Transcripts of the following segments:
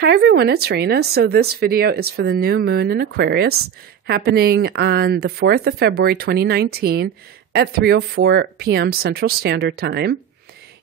Hi everyone, it's Raina. So this video is for the new moon in Aquarius happening on the 4th of February 2019 at 3:04 p.m. Central Standard Time.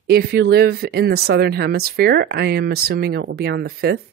If you live in the Southern Hemisphere, I am assuming it will be on the 5th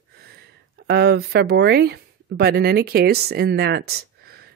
of February, but in any case, in that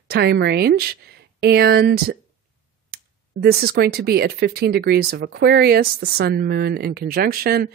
time range. And this is going to be at 15 degrees of Aquarius, the sun, moon in conjunction.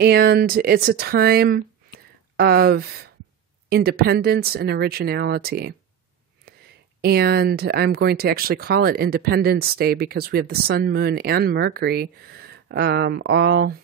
And it's a time of independence and originality. And I'm going to actually call it Independence Day because we have the sun, moon, and Mercury all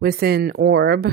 within orb.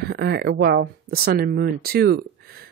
Well, the sun and moon to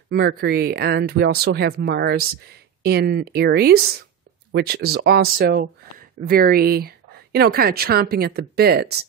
Mercury. And we also have Mars in Aries, which is also very, kind of chomping at the bit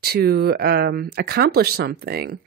to accomplish something,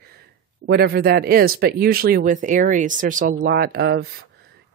whatever that is. But usually with Aries, there's a lot of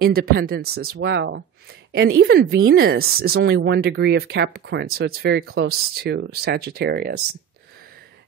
independence as well. And even Venus is only 1 degree of Capricorn, so it's very close to Sagittarius.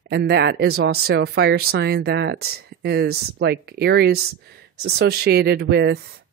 And that is also a fire sign that is like Aries is associated with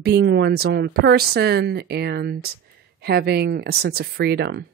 being one's own person and having a sense of freedom.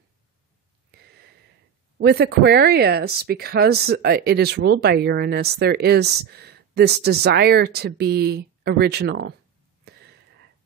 With Aquarius, because it is ruled by Uranus, there is this desire to be original.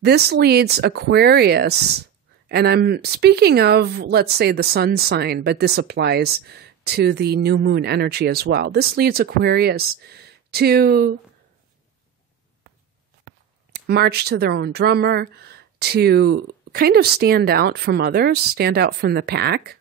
This leads Aquarius, and I'm speaking of, let's say, the sun sign, but this applies to the new moon energy as well. This leads Aquarius to march to their own drummer, to kind of stand out from others, stand out from the pack.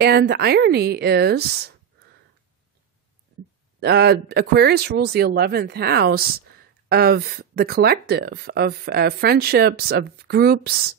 And the irony is, Aquarius rules the 11th house of the collective, of friendships, of groups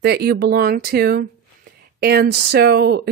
that you belong to. And so,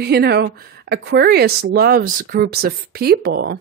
Aquarius loves groups of people.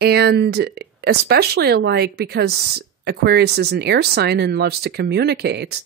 And especially because Aquarius is an air sign and loves to communicate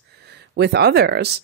with others,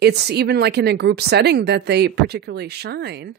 it's even like in a group setting that they particularly shine.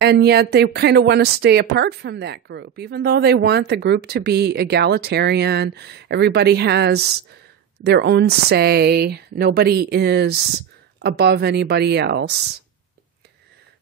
And yet they kind of want to stay apart from that group, even though they want the group to be egalitarian. Everybody has their own say. Nobody is above anybody else.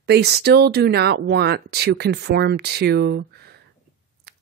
They still do not want to conform to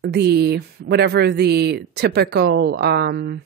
whatever the typical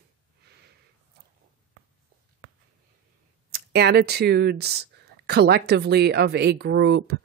attitudes collectively of a group.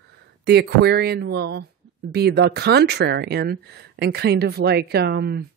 The Aquarian will be the contrarian and kind of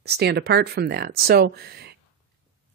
stand apart from that. So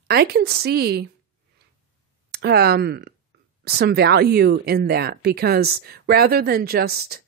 I can see some value in that, because rather than just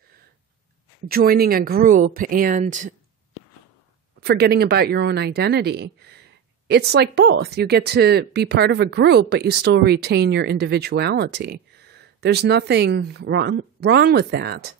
joining a group and forgetting about your own identity, it's like both. You get to be part of a group, but you still retain your individuality. There's nothing wrong with that.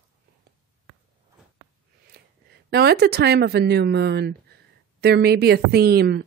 Now, at the time of a new moon, there may be a theme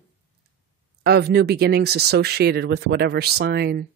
of new beginnings associated with whatever sign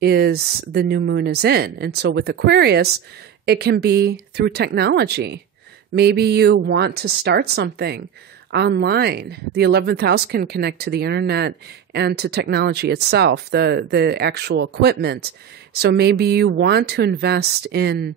is the new moon is in. And so with Aquarius, it can be through technology. Maybe you want to start something online. The 11th house can connect to the internet and to technology itself, the actual equipment. So maybe you want to invest in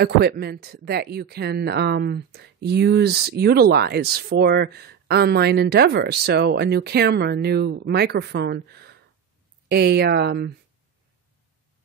equipment that you can utilize for online endeavors. So a new camera, a new microphone,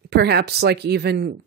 perhaps even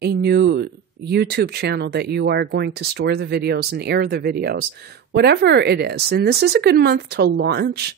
a new YouTube channel that you are going to store the videos and air the videos, whatever it is. And this is a good month to launch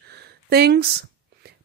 things,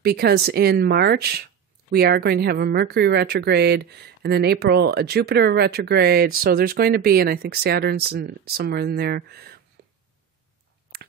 because in March, we are going to have a Mercury retrograde, and then April, a Jupiter retrograde. So there's going to be, and I think Saturn's somewhere in there.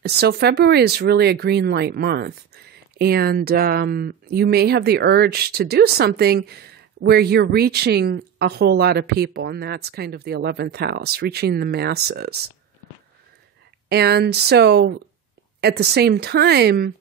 So February is really a green light month. And you may have the urge to do something where you're reaching a whole lot of people, and that's kind of the 11th house, reaching the masses. And so at the same time,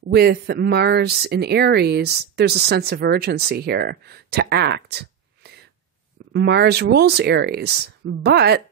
with Mars in Aries, there's a sense of urgency here to act. Mars rules Aries, but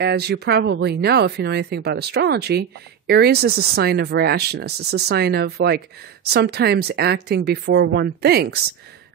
as you probably know, if you know anything about astrology, Aries is a sign of rashness. It's a sign of like sometimes acting before one thinks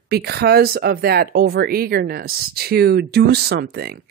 because of that overeagerness to do something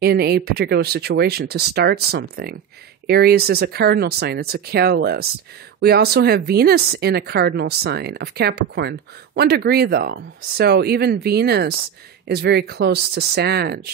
in a particular situation, to start something. Aries is a cardinal sign. It's a catalyst. We also have Venus in a cardinal sign of Capricorn, 1 degree though. So even Venus is very close to Sag,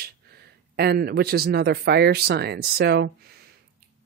and which is another fire sign. So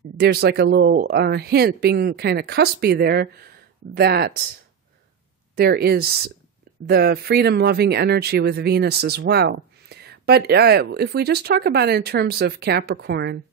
there's like a little hint being kind of cuspy there that there is the freedom-loving energy with Venus as well. But if we just talk about it in terms of Capricorn,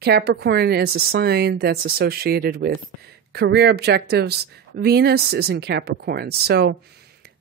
Capricorn is a sign that's associated with career objectives. Venus is in Capricorn. So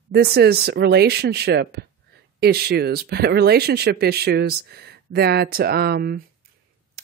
this is relationship issues, but relationship issues that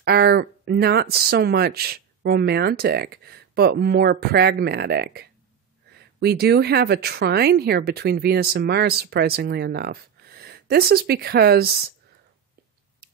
are not so much romantic, but more pragmatic. We do have a trine here between Venus and Mars, surprisingly enough. This is because,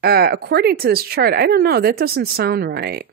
according to this chart, I don't know, that doesn't sound right.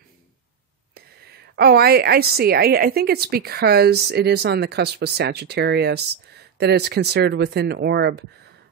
Oh, I see. I think it's because it is on the cusp of Sagittarius that it's considered within orb.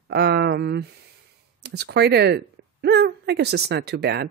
It's quite a, no, I guess it's not too bad.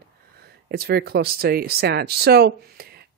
It's very close to Sag. So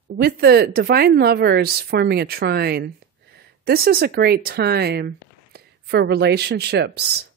with the divine lovers forming a trine, this is a great time for relationships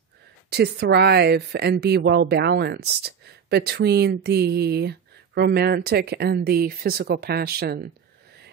to thrive and be well balanced between the romantic and the physical passion.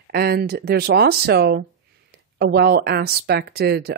And there's also a well-aspected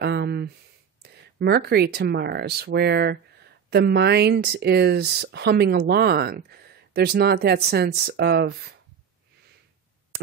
Mercury to Mars, where the mind is humming along. There's not that sense of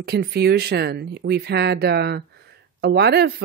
confusion. We've had a lot of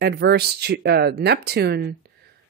adverse Neptune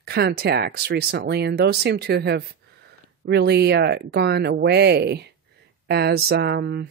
contacts recently, and those seem to have really gone away as some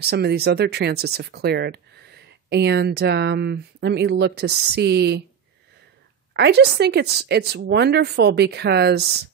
of these other transits have cleared. And let me look to see. I just think it's wonderful because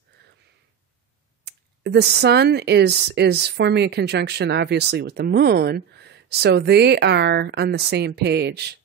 the sun is forming a conjunction, obviously, with the moon, so they are on the same page,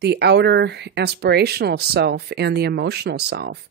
the outer aspirational self and the emotional self,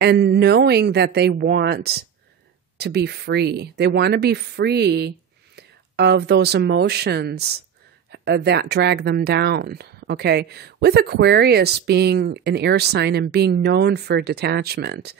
and knowing that they want to be free. They want to be free of those emotions that drag them down. Okay, with Aquarius being an air sign and being known for detachment,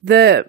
the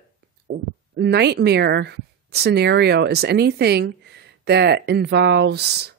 nightmare scenario is anything that involves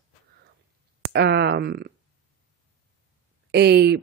a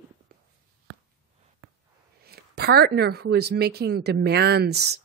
partner who is making demands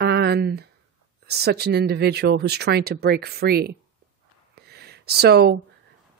on such an individual who's trying to break free. So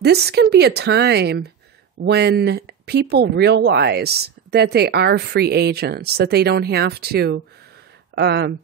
this can be a time when people realize that they are free agents, that they don't have to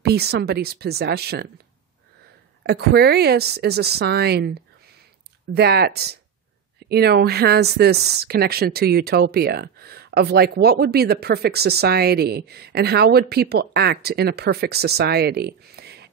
be somebody's possession. Aquarius is a sign that, you know, has this connection to utopia of like, what would be the perfect society and how would people act in a perfect society?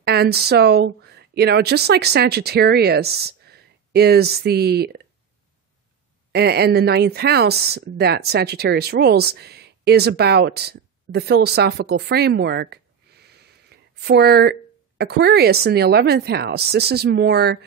And so, you know, just like Sagittarius is and the 9th house that Sagittarius rules is about the philosophical framework. For Aquarius in the 11th house, this is more,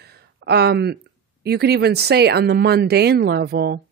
you could even say on the mundane level,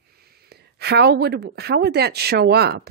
how would that show up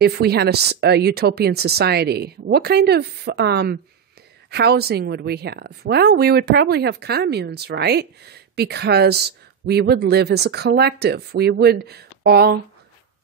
if we had a utopian society? What kind of housing would we have? Well, we would probably have communes, right? Because we would live as a collective. We would all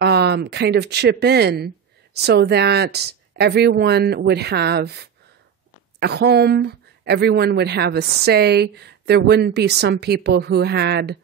kind of chip in so that everyone would have a home, everyone would have a say. There wouldn't be some people who had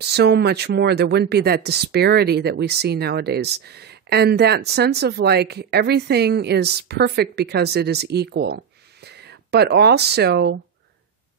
so much more. There wouldn't be that disparity that we see nowadays. And that sense of like everything is perfect because it is equal. But also,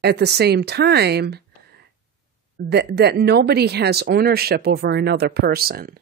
at the same time, that nobody has ownership over another person.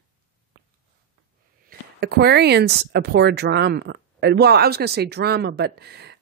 Aquarians abhor drama. Well, I was going to say drama, but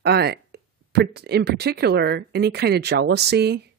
in particular, any kind of jealousy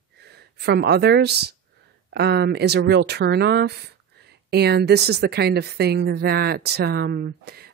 from others is a real turnoff. And this is the kind of thing that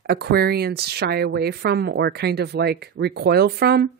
Aquarians shy away from or kind of like recoil from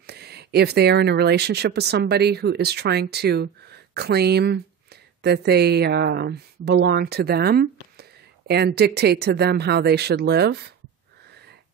if they are in a relationship with somebody who is trying to claim that they belong to them and dictate to them how they should live.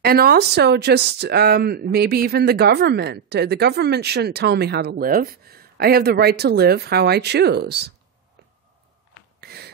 And also just maybe even the government. The government shouldn't tell me how to live. I have the right to live how I choose.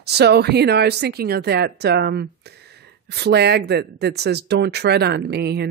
So, I was thinking of that flag that says, don't tread on me,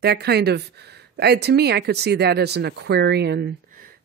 that kind of, to me, I could see that as an Aquarian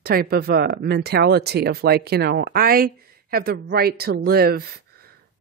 type of a mentality of like, I have the right to live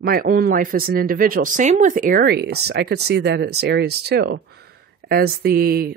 my own life as an individual. Same with Aries. I could see that as Aries too, as the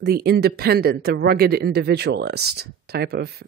independent, the rugged individualist type of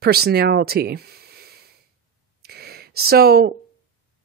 personality. So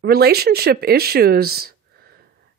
relationship issues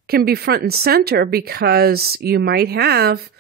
can be front and center because you might have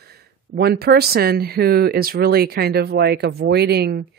one person who is really kind of like avoiding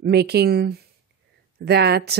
making that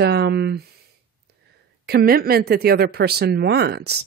commitment that the other person wants.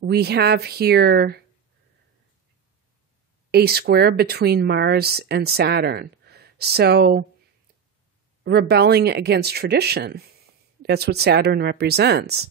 We have here a square between Mars and Saturn. So rebelling against tradition. That's what Saturn represents.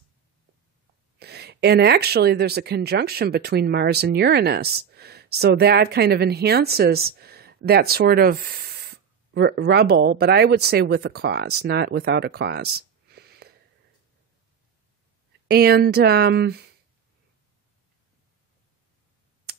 And actually, there's a conjunction between Mars and Uranus. So that kind of enhances that sort of rebel, but I would say with a cause, not without a cause. And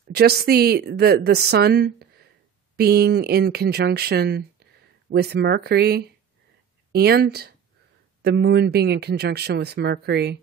just the sun being in conjunction with Mercury and the moon being in conjunction with Mercury,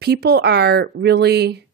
people are really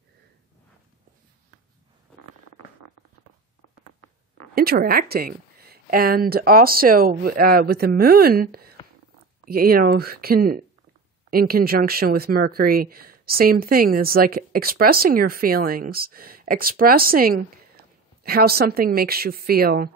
interacting. And also with the moon, in conjunction with Mercury, same thing. It's like expressing your feelings, expressing how something makes you feel,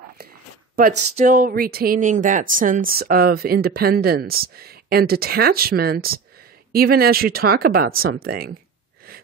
but still retaining that sense of independence and detachment, even as you talk about something.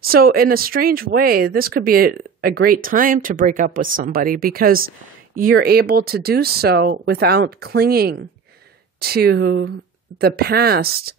So in a strange way, this could be a great time to break up with somebody because you're able to do so without clinging to the past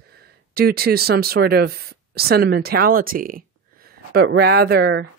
due to some sort of sentimentality, but rather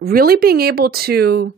really being able to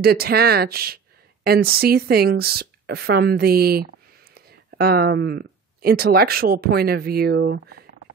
detach and see things from the intellectual point of view,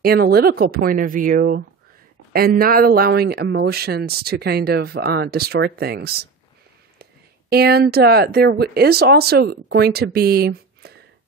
analytical point of view, and not allowing emotions to kind of distort things. And there is also going to be,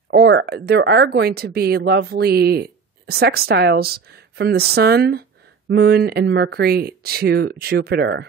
or there are going to be lovely sextiles from the Sun, Moon, and Mercury to Jupiter.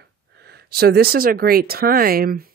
So this is a great time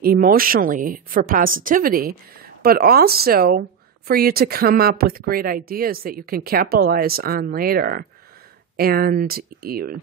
emotionally for positivity, but also for you to come up with great ideas that you can capitalize on later. And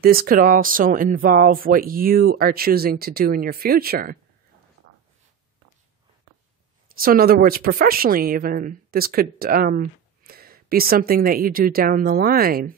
this could also involve what you are choosing to do in your future. So in other words, professionally even, this could be something that you do down the line.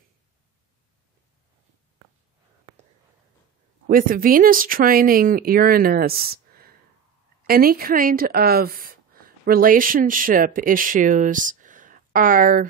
With Venus trining Uranus, any kind of relationship issues are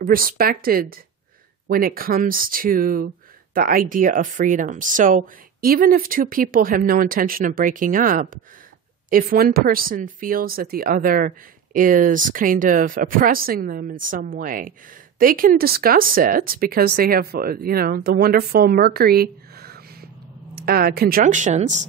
respected when it comes to the idea of freedom. So even if two people have no intention of breaking up, if one person feels that the other is kind of oppressing them in some way, they can discuss it because they have, the wonderful Mercury conjunctions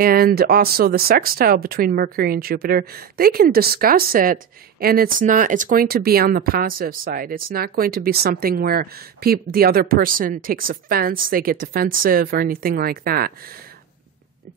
and also the sextile between Mercury and Jupiter. They can discuss it, and it's going to be on the positive side. It's not going to be something where the other person takes offense, they get defensive or anything like that.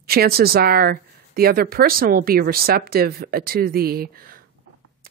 Chances are the other person will be receptive to the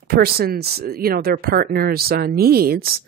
person's, their partner's needs,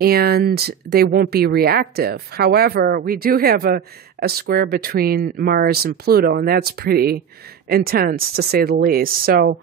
and they won't be reactive. However, we do have a square between Mars and Pluto, and that's pretty intense, to say the least. So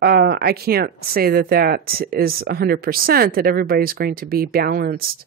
I can't say that that is 100%, that everybody's going to be balanced.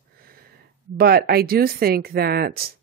But I do think that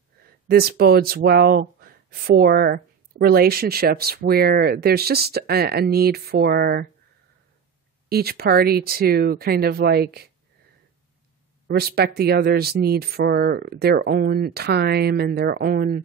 this bodes well for relationships where there's just a need for each party to kind of like respect the other's need for their own time and their own,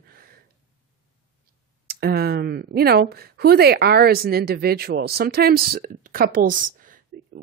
who they are as an individual. Sometimes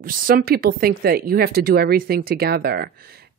some people think that you have to do everything together.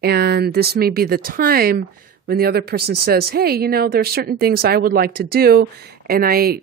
And this may be the time when the other person says, hey, there's certain things I would like to do, and I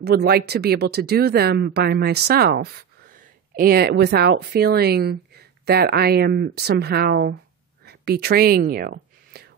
would like to be able to do them by myself and without feeling that I am somehow betraying you.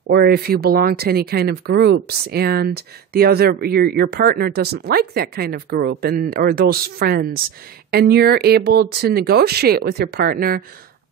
Or if you belong to any kind of groups and your partner doesn't like that kind of group or those friends, and you're able to negotiate with your partner,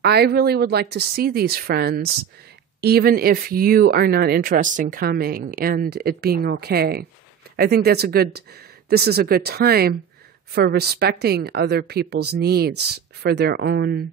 I really would like to see these friends, even if you are not interested in coming, and it being okay. I think this is a good time for respecting other people's needs for their own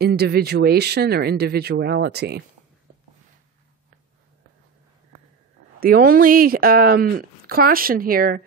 individuation or individuality. The only caution here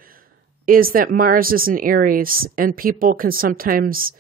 is that Mars is in Aries, and people can sometimes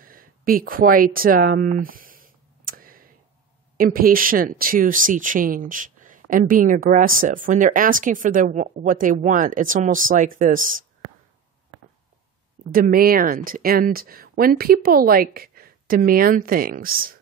be quite impatient to see change and being aggressive. When they're asking for what they want, it's almost like this demand. And when people demand things,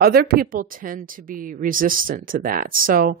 other people tend to be resistant to that. So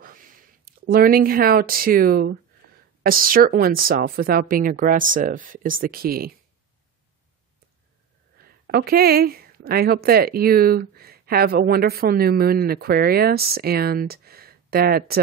learning how to assert oneself without being aggressive is the key. Okay, I hope that you have a wonderful new moon in Aquarius, and that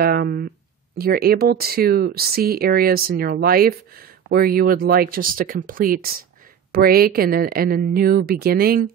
you're able to see areas in your life where you would like just a complete break and a new beginning,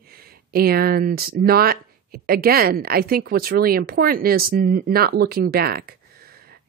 and not, again, I think what's really important is not looking back.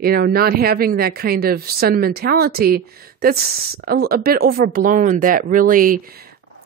Not having that kind of sentimentality that's a bit overblown, that really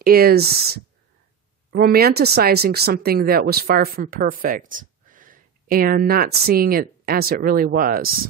is romanticizing something that was far from perfect and not seeing it as it really was.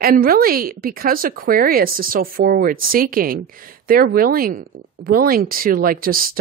And really, because Aquarius is so forward-seeking, they're willing to just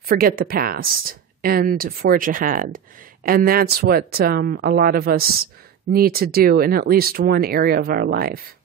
forget the past and forge ahead. And that's what a lot of us need to do in at least one area of our life.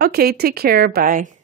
Okay, take care. Bye.